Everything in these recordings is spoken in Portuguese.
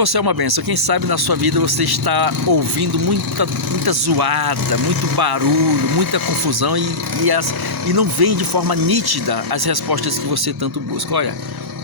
você é uma bênção. Quem sabe na sua vida você está ouvindo muita zoada, muito barulho, muita confusão e não vem de forma nítida as respostas que você tanto busca. Olha,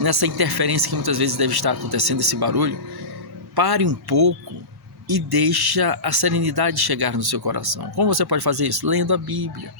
nessa interferência que muitas vezes deve estar acontecendo, esse barulho, pare um pouco e deixa a serenidade chegar no seu coração. Como você pode fazer isso? Lendo a Bíblia.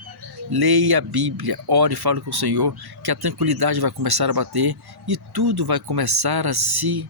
Leia a Bíblia, ore e fale com o Senhor, que a tranquilidade vai começar a bater e tudo vai começar a se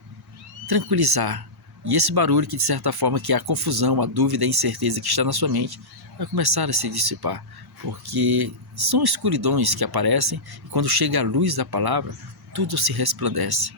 tranquilizar. E esse barulho que de certa forma, que é a confusão, a dúvida, a incerteza que está na sua mente, vai começar a se dissipar, porque são escuridões que aparecem e quando chega a luz da palavra, tudo se resplandece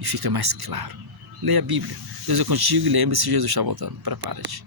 e fica mais claro. Leia a Bíblia. Deus é contigo e lembre-se, Jesus está voltando. Prepara-te.